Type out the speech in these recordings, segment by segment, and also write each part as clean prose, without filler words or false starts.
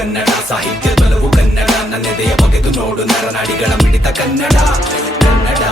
ಕನ್ನಡ ಸಾಹಿತ್ಯ ಬಲವು ಕನ್ನಡ ನನ್ನೆದೆಯ ಬಗೆದು ನೋಡು ನರನಾಡಿಗಳ ಮಿಡಿತ ಕನ್ನಡ ಕನ್ನಡ.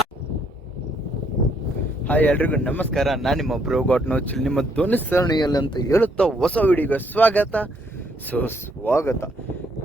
ಹಾಯ್ ಎಲ್ರಿಗೂ ನಮಸ್ಕಾರ. ನಾನು ನಿಮ್ಮ ಬ್ರೋ ಗಾಟ್ ನೋ ಚಿಲ್ ನಿಮ್ಮ ಧ್ವನಿ ಸರಣಿಯಲ್ಲಿ ಅಂತ ಹೇಳುತ್ತಾ ಹೊಸ ವಿಡಿಯೋಗೆ ಸ್ವಾಗತ.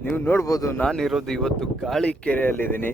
ನೀವು ನೋಡ್ಬೋದು, ನಾನಿರೋದು ಇವತ್ತು ಗಾಳಿಕೆರೆಯಲ್ಲಿದ್ದೀನಿ.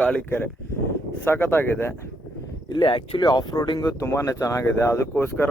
ಗಾಳಿಕೆರೆ ಸಖತ್ತಾಗಿದೆ. ಇಲ್ಲಿ ಆ್ಯಕ್ಚುಲಿ ಆಫ್ ರೋಡಿಂಗು ತುಂಬಾ ಚೆನ್ನಾಗಿದೆ. ಅದಕ್ಕೋಸ್ಕರ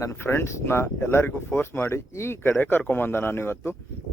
ನನ್ನ ಫ್ರೆಂಡ್ಸ್ನ ಎಲ್ಲರಿಗೂ ಫೋರ್ಸ್ ಮಾಡಿ ಈ ಕಡೆ ಕರ್ಕೊಂಬಂದೆ. ನಾನು ಇವತ್ತು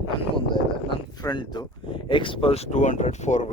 ನನ್ನ ಮುಂದೆ ಇದೆ ನನ್ನ ಫ್ರೆಂಡ್ದು ಎಕ್ಸ್ಪಲ್ಸ್ 200 4V.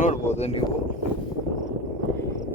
ನೋಡ್ಬೋದು ನೀವು,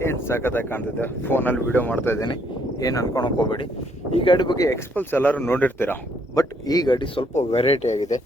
ಏನು ಸಖತ್ತಾಗಿ ಕಾಣ್ತಿದೆ. ಫೋನಲ್ಲಿ ವೀಡಿಯೋ ಮಾಡ್ತಾ ಇದ್ದೀನಿ, ಏನು ಅನ್ಕೊಳಕ್ಕೆ ಹೋಗ್ಬೇಡಿ. ಈ ಗಾಡಿ ಬಗ್ಗೆ ಎಕ್ಸ್ಪಲ್ಸ್ ಎಲ್ಲರೂ ನೋಡಿರ್ತೀರ, ಬಟ್ ಈ ಗಾಡಿ ಸ್ವಲ್ಪ ವೆರೈಟಿ ಆಗಿದೆ.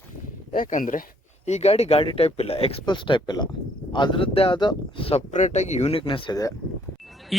ಯಾಕಂದರೆ ಈ ಗಾಡಿ ಟೈಪ್ ಇಲ್ಲ, ಎಕ್ಸ್ಪಲ್ಸ್ ಟೈಪ್ ಇಲ್ಲ, ಅದರದ್ದೇ ಆದ ಸಪ್ರೇಟಾಗಿ ಯೂನಿಕ್ನೆಸ್ ಇದೆ.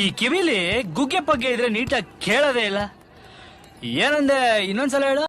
ಈ ಕಿವಿಲಿ ಗುಗ್ಗೆ ಪಗ್ಗೆ ಇದ್ರೆ ನೀಟಾಗಿ ಕೇಳೋದೇ ಇಲ್ಲ. ಏನಂದೆ ಇನ್ನೊಂದ್ಸಲ ಹೇಳು.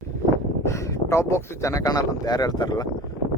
ಟಾಪ್ ಬಾಕ್ಸ್ ಚೆನ್ನಾಗಿ ಕಾಣಲ್ಲ ಅಂತ ಯಾರು ಹೇಳ್ತಾರಲ್ಲ,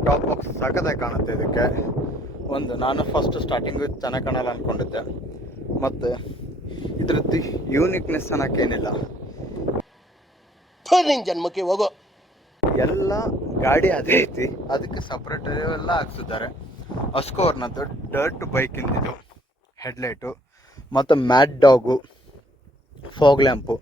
ಟಾಪ್ ಬಾಕ್ಸ್ ಸಖತ್ತಾಗಿ ಕಾಣುತ್ತೆ. ಇದಕ್ಕೆ ನಾನು ಫಸ್ಟ್ ಸ್ಟಾರ್ಟಿಂಗು ಚೆನ್ನಾಗಿ ಕಾಣಲ್ಲ ಅಂದ್ಕೊಂಡಿದ್ದೆ, ಮತ್ತು ಇದ್ರದ್ದು ಯೂನಿಕ್ನೆಸ್ ಅನ್ನೋಕ್ಕೇನಿಲ್ಲ. ಜನ್ಮಕ್ಕೆ ಹೋಗೋ ಎಲ್ಲ ಗಾಡಿ ಅದೇ ಐತಿ, ಅದಕ್ಕೆ ಸಪ್ರೇಟ್ ಎಲ್ಲ ಹಾಕ್ಸಿದ್ದಾರೆ. ಅಸ್ಕೋರ್ನದ್ದು ಡರ್ಟ್ ಬೈಕಿಂದಿದು ಹೆಡ್ಲೈಟು, ಮತ್ತು mad dog fog lamp.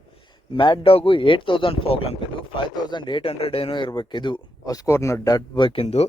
Mad dog 8000 fog lamp, ಇದು 5800 ಏನೋ ಇರಬೇಕಿದು. ಅಸ್ಕೋರ್ನ ಡರ್ಟ್ ಬೈಕಿಂದು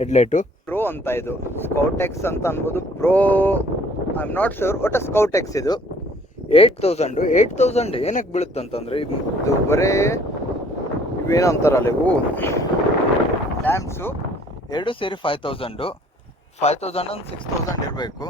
ಹೆಡ್ಲೈಟು ಪ್ರೋ ಅಂತ. ಇದು ಸ್ಕೌಟೆಕ್ಸ್ ಅಂತ ಅನ್ಬೋದು, pro I am not sure. ಒಟ್ಟು ಸ್ಕೌಟೆಕ್ಸ್ ಇದು 8000 ಏನಕ್ಕೆ ಬೀಳುತ್ತೆ ಅಂತಂದರೆ, ಇದು ಬರೇ ಇವೇನಂತಾರಲ್ಲ ಇವು ಲ್ಯಾಂಪ್ಸು ಎರಡು ಸೇರಿ 5000 ಒಂದು 6000 ಇರಬೇಕು.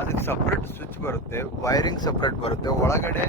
ಅದಕ್ಕೆ ಸಪ್ರೇಟ್ ಸ್ವಿಚ್ ಬರುತ್ತೆ, ವೈರಿಂಗ್ ಸಪ್ರೇಟ್ ಬರುತ್ತೆ. ಒಳಗಡೆ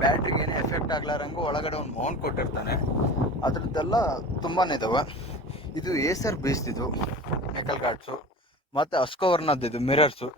ಬ್ಯಾಟ್ರಿಗೆ ಏನೇ ಎಫೆಕ್ಟ್ ಆಗ್ಲಾರಂಗೂ ಒಳಗಡೆ ಒಂದು ಮೌಂಟ್ ಕೊಟ್ಟಿರ್ತಾನೆ. ಅದ್ರದ್ದೆಲ್ಲ ತುಂಬಾ ಇದಾವೆ. ಇದು ಏಸರ್ ಬೇಸ್ದಿದು ಮೆಕಲ್ ಗಾರ್ಡ್ಸು, ಮತ್ತು ಅಸ್ಕೋವರ್ನದ್ದು ಮಿರರ್ಸು.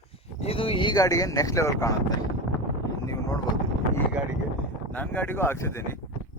ಇದು ಈ ಗಾಡಿಗೆ ನೆಕ್ಸ್ಟ್ ಲೆವೆಲ್ ಕಾಣುತ್ತೆ. ನೀವು ನೋಡ್ಬೋದು, ಈ ಗಾಡಿಗೆ ನನ್ನ ಗಾಡಿಗೂ ಹಾಕ್ಸಿದ್ದೀನಿ,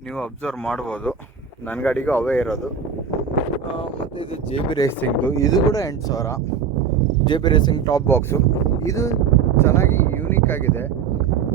ನೀವು ಅಬ್ಸರ್ವ್ ಮಾಡ್ಬೋದು. ನನ್ನ ಗಾಡಿಗೂ ಅವೇ ಇರೋದು. ಮತ್ತು ಇದು JB ರೇಸಿಂಗ್ದು, ಇದು ಕೂಡ 8000. JB racing top box. ಇದು ಚೆನ್ನಾಗಿ ಯೂನಿಕ್ ಆಗಿದೆ.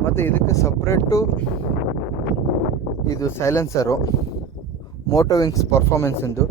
ಮತ್ತು ಇದಕ್ಕೆ ಸಪ್ರೇಟು ಇದು ಸೈಲೆನ್ಸರು, ಮೋಟೋವಿಂಗ್ಸ್ ಪರ್ಫಾರ್ಮೆನ್ಸಿಂದು.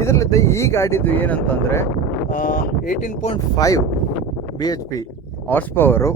ಇದರಲ್ಲಿದ್ದ ಈ ಗಾಡಿದು ಏನಂತಂದರೆ 18.5 BHP ಹಾರ್ಸ್ ಪವರು.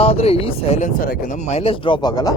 ಆದರೆ ಈ ಸೈಲೆನ್ಸರ್ ಹಾಕಿದ್ರೆ ಮೈಲೇಜ್ ಡ್ರಾಪ್ ಆಗೋಲ್ಲ.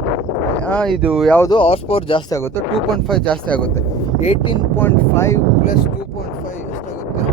ಇದು ಯಾವುದು ಹಾರ್ಸ್ ಪವರ್ ಜಾಸ್ತಿ ಆಗುತ್ತೆ, 2.5 ಜಾಸ್ತಿ ಆಗುತ್ತೆ. 18.5 ಪ್ಲಸ್ 2.5 ಎಷ್ಟಾಗುತ್ತೆ?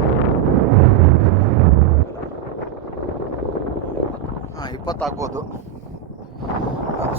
20 ಆಗ್ಬೋದು.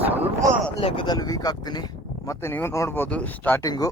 ಸ್ವಲ್ಪ ಲೆಕ್ಕದಲ್ಲಿ ವೀಕ್ ಆಗ್ತೀನಿ. ಮತ್ತು ನೀವು ನೋಡ್ಬೋದು, ಸ್ಟಾರ್ಟಿಂಗ್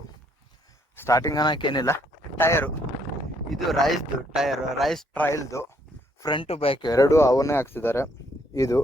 ಅನ್ನೋಕ್ಕೇನಿಲ್ಲ. ಟಯರು ಇದು ರೈಸ್ದು ಟಯರ್, ರೈಸ್ ಟ್ರಯಲ್ದು ಫ್ರಂಟು ಬ್ಯಾಕ್ ಎರಡೂ ಅವನ್ನೇ ಹಾಕ್ಸಿದ್ದಾರೆ. ಇದು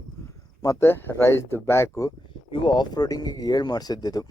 ಮತ್ತು ರೈಸ್ದು ಬ್ಯಾಕು. ಇವು ಆಫ್ ರೋಡಿಂಗಿಗೆ ಮಾಡಿಸಿದ್ದಿದ್ದು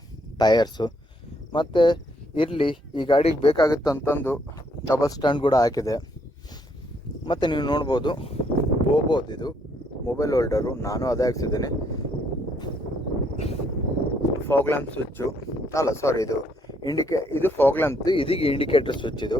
ಟಯರ್ಸು. ಮತ್ತು ಇರಲಿ, ಈ ಗಾಡಿಗೆ ಬೇಕಾಗುತ್ತಂತಂದು ಡಬಲ್ ಸ್ಟ್ಯಾಂಡ್ ಕೂಡ ಹಾಕಿದೆ. ಮತ್ತು ನೀವು ನೋಡ್ಬೋದು, ಇದು ಮೊಬೈಲ್ ಹೋಲ್ಡರು, ನಾನು ಅದೇ ಹಾಕ್ಸಿದ್ದೀನಿ. ಫಾಗ್ ಲ್ಯಾಂಪ್ ಸ್ವಿಚ್ಚು ಇದು ಇದು ಫಾಗ್ ಲ್ಯಾಂಪ್ದು, ಇದೀಗ ಇಂಡಿಕೇಟರ್ ಸ್ವಿಚ್. ಇದು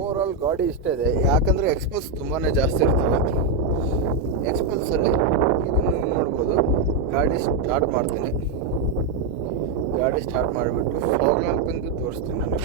ಓವರಾಲ್ ಗಾಡಿ ಇಷ್ಟ ಇದೆ. ಯಾಕಂದರೆ ಎಕ್ಸ್ಪಲ್ಸ್ ತುಂಬಾ ಜಾಸ್ತಿ ಇರ್ತವೆ. ಎಕ್ಸ್ಪಲ್ಸಲ್ಲಿ ಇದು ನೀವು ನೋಡ್ಬೋದು. ಗಾಡಿ ಸ್ಟಾರ್ಟ್ ಮಾಡ್ತೀನಿ, ಗಾಡಿ ಸ್ಟಾರ್ಟ್ ಮಾಡಿಬಿಟ್ಟು ಫಾಗ್ ಲ್ಯಾಂಪಿಂದು ತೋರಿಸ್ತೀನಿ ನಾನು.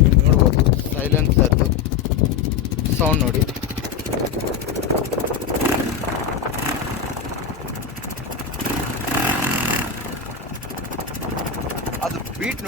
ನೀವು ನೋಡ್ಬೋದು ಸೈಲೆನ್ಸರ್ದು ಸೌಂಡ್ ನೋಡಿ. ಅದು ಬೀಟ್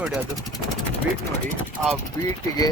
ನೋಡಿ, ಆ ಬೀಟಿಗೆ.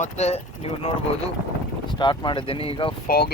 ಮತ್ತು ನೀವು ನೋಡ್ಬೋದು, ಸ್ಟಾರ್ಟ್ ಮಾಡಿದ್ದೀನಿ ಈಗ. ಫಾಗ್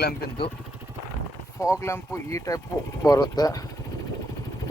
ಲ್ಯಾಂಪು ಈ ಟೈಪು ಬರುತ್ತೆ.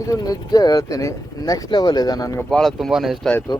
ಇದು ನಿಜ ಹೇಳ್ತೀನಿ, ನೆಕ್ಸ್ಟ್ ಲೆವೆಲ್ ಇದೆ. ನನಗೆ ಭಾಳ ತುಂಬಾ ಇಷ್ಟ ಆಯಿತು.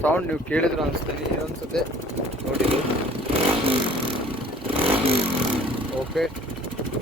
ಸೌಂಡ್ ನೀವು ಕೇಳಿದ್ರು ಅನಿಸ್ತೀನಿ, ಇನ್ನೊಂದ್ಸತೆ ನೋಡಿದ್ದು. ಓಕೆ,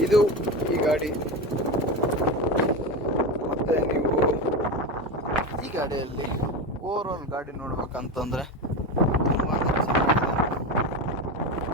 ಇದು ಈ ಗಾಡಿ. ಮತ್ತು ನೀವು ಈ ಗಾಡಿಯಲ್ಲಿ ಓವರಾಲ್ ಗಾಡಿ ನೋಡ್ಬೇಕಂತಂದರೆ ತುಂಬಾ ಚೆನ್ನಾಗಿದೆ.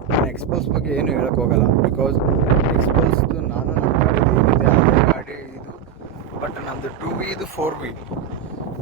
ನಾನು ಎಕ್ಸ್ಪಲ್ಸ್ ಬಗ್ಗೆ ಏನು ಹೇಳೋಕ್ಕೋಗಲ್ಲ, ಬಿಕಾಸ್ ಎಕ್ಸ್ಪಲ್ಸ್ದು ನಾನು ನಮ್ಮ ಗಾಡಿದು ಏನಿದೆ ಅದೇ ಗಾಡಿ ಇದು. ಬಟ್ ನಮ್ಮದು 2V, ಇದು 4V.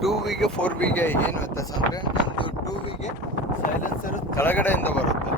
2Vಗೆ 4Vಗೆ ಏನು ವ್ಯತ್ಯಾಸ ಅಂದರೆ, ನಮ್ಮದು 2Vಗೆ ಸೈಲೆನ್ಸರು ಕೆಳಗಡೆಯಿಂದ ಬರುತ್ತೆ,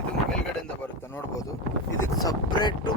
ಇದು ಮೇಲ್ಗಡೆಯಿಂದ ಬರುತ್ತೆ. ನೋಡ್ಬೋದು, ಇದಕ್ಕೆ ಸಪ್ರೇಟು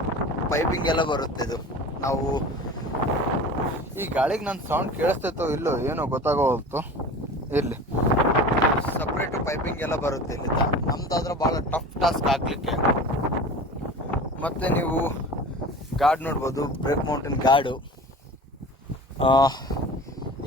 ಪೈಪಿಂಗ್ ಎಲ್ಲ ಬರುತ್ತೆ ಇದು. ನಾವು ಈ ಗಾಳಿಗೆ ನನ್ನ ಸೌಂಡ್ ಕೇಳಿಸ್ತೈತೋ ಇಲ್ಲೋ ಏನೋ ಗೊತ್ತಾಗೋವಲ್ತು. ಇರಲಿ, ಸಪ್ರೇಟು ಪೈಪಿಂಗ್ ಎಲ್ಲ ಬರುತ್ತೆ ಇಲ್ಲಿಂದ. ನಮ್ದಾದ್ರೆ ಭಾಳ ಟಫ್ ಟಾಸ್ಕ್ ಹಾಕ್ಲಿಕ್ಕೆ. ಮತ್ತು ನೀವು ಗಾರ್ಡ್ ನೋಡ್ಬೋದು, ಬ್ರೇಕ್ ಮೌಂಟೇನ್ ಗಾರ್ಡು.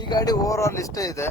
ಈ ಗಾಡಿ ಓವರ್ ಆಲ್ ಇಷ್ಟೇ ಇದೆ.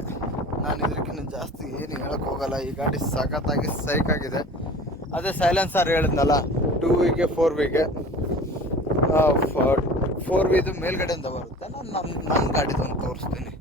ನಾನು ಇದಕ್ಕಿಂತ ಜಾಸ್ತಿ ಏನು ಹೇಳಕ್ಕೆ ಹೋಗಲ್ಲ. ಈ ಗಾಡಿ ಸಖತ್ತಾಗಿ ಸೈಕಾಗಿದೆ. ಅದೇ ಸೈಲೆನ್ಸರ್ ಹೇಳಿದ್ನಲ್ಲ, 2Vಗೆ 4Vಗೆ 4Vದು ಮೇಲ್ಗಡೆಯಿಂದ ಬರುತ್ತೆ. ನಾನು ನನ್ನ ಗಾಡಿದು ಒಂದು ತೋರಿಸ್ತೀನಿ.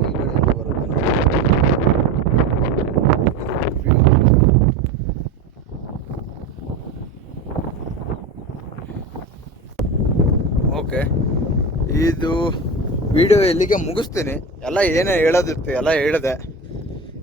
ಮೇಲ್ಗಡೆಯಿಂದ ಬರುತ್ತೆ. ಓಕೆ, ಇದು ವಿಡಿಯೋ ಇಲ್ಲಿಗೆ ಮುಗಿಸ್ತೀನಿ. ಎಲ್ಲ ಏನೇ ಹೇಳೋದಿತ್ತು ಎಲ್ಲ ಹೇಳಿದೆ.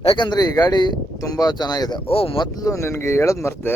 ಯಾಕಂದರೆ ಈ ಗಾಡಿ ತುಂಬ ಚೆನ್ನಾಗಿದೆ. ಮೊದಲು ನನಗೆ ಹೇಳೋದು ಮರ್ತೆ,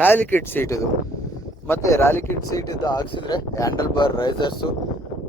ರ್ಯಾಲಿ ಕಿಟ್ ಸೀಟ್ ಇದು. ಮತ್ತು ರ್ಯಾಲಿ ಕಿಟ್ ಸೀಟ್ ಇದು ಹಾಕ್ಸಿದ್ರೆ ಹ್ಯಾಂಡಲ್ ಬಾರ್ ರೈಸರ್ಸು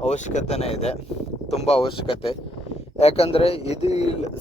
ಅವಶ್ಯಕತೆನೇ ಇದೆ, ತುಂಬ ಅವಶ್ಯಕತೆ. ಯಾಕಂದರೆ ಇದು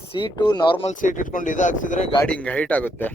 ಸೀಟು ನಾರ್ಮಲ್ ಸೀಟ್ ಇಟ್ಕೊಂಡು ಇದು ಹಾಕ್ಸಿದ್ರೆ ಗಾಡಿ ಹಿಂಗೆ ಹೈಟ್ ಆಗುತ್ತೆ,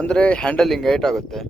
ಅಂದರೆ ಹ್ಯಾಂಡಲ್ ಹಿಂಗೆ ಹೈಟ್ ಆಗುತ್ತೆ.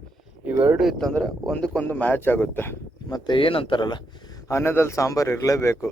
ಇವೆರಡು ಇತ್ತಂದರೆ ಒಂದಕ್ಕೊಂದು ಮ್ಯಾಚ್ ಆಗುತ್ತೆ. ಮತ್ತು ಏನಂತಾರಲ್ಲ, ಅನ್ನದಲ್ಲಿ ಸಾಂಬಾರು ಇರಲೇಬೇಕು.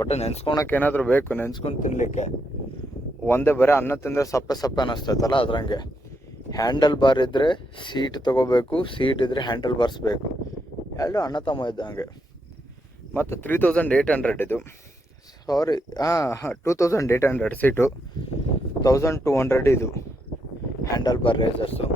ಒಟ್ಟು ನೆನ್ಸ್ಕೊಳಕ್ಕೆ ಏನಾದರೂ ಬೇಕು, ನೆನ್ಸ್ಕೊಂಡು ತಿನ್ನಲಿಕ್ಕೆ. ಒಂದೇ ಬರೀ ಅನ್ನ ತಿಂದರೆ ಸಪ್ಪೆ ಸಪ್ಪೆ ಅನ್ನಿಸ್ತೈತಲ್ಲ, ಅದ್ರಂಗೆ ಹ್ಯಾಂಡಲ್ ಬಾರ್ ಇದ್ದರೆ ಸೀಟ್ ತೊಗೋಬೇಕು, ಸೀಟ್ ಇದ್ದರೆ ಹ್ಯಾಂಡಲ್ ಬಾರ್ಸ್ ಬೇಕು. ಎರಡು ಅಣ್ಣ ತಮ್ಮ ಇದ್ದಂಗೆ. ಮತ್ತು 3800 ಇದು, ಸಾರಿ 2800 ಸೀಟು, 1200 ಇದು ಹ್ಯಾಂಡಲ್ ಬಾರ್ ರೈಸರ್ಸು.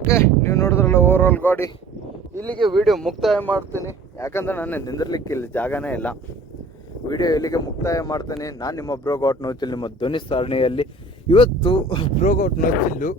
ಓಕೆ, ನೀವು ನೋಡಿದ್ರಲ್ಲ ಓವರ್ ಆಲ್ ಗಾಡಿ. ಇಲ್ಲಿಗೆ ವಿಡಿಯೋ ಮುಕ್ತಾಯ ಮಾಡ್ತೀನಿ, ಯಾಕಂದರೆ ನಾನು ನಿಂದಿರ್ಲಿಕ್ಕೆ ಇಲ್ಲಿ ಜಾಗನೇ ಇಲ್ಲ. ವಿಡಿಯೋ ಇಲ್ಲಿಗೆ ಮುಕ್ತಾಯ ಮಾಡ್ತೀನಿ. ನಾನು ನಿಮ್ಮ ಬ್ರೋಗೌಟ್ ನೋಚಿಲ್, ನಿಮ್ಮ ಧ್ವನಿ ಸರಣಿಯಲ್ಲಿ. ಇವತ್ತು ಬ್ರೋಗೌಟ್ ನೋಚಿಲ್ಲು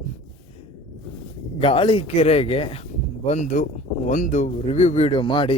ಗಾಳಿ ಕೆರೆಗೆ ಬಂದು ಒಂದು ರಿವ್ಯೂ ವಿಡಿಯೋ ಮಾಡಿ,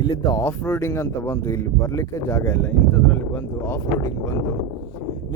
ಇಲ್ಲಿದ್ದ ಆಫ್ ರೋಡಿಂಗ್ ಅಂತ ಬಂದು, ಇಲ್ಲಿ ಬರಲಿಕ್ಕೆ ಜಾಗ ಇಲ್ಲ, ಇಂಥದ್ರಲ್ಲಿ ಬಂದು ಆಫ್ ರೋಡಿಂಗ್ ಬಂದು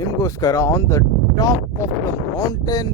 ನಿಮಗೋಸ್ಕರ on the top of the mountain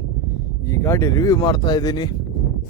ಈ ಗಾಡಿ ರಿವ್ಯೂ ಮಾಡ್ತಾ ಇದ್ದೀನಿ.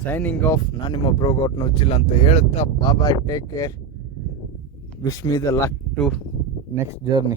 ಸೈನಿಂಗ್ ಆಫ್, ನಾನು ನಿಮ್ಮ ಬ್ರೋಗೌಟ್ ನೋಚಿಲ್ ಅಂತ ಹೇಳುತ್ತಾ bye, take care, wish me the luck to next journey.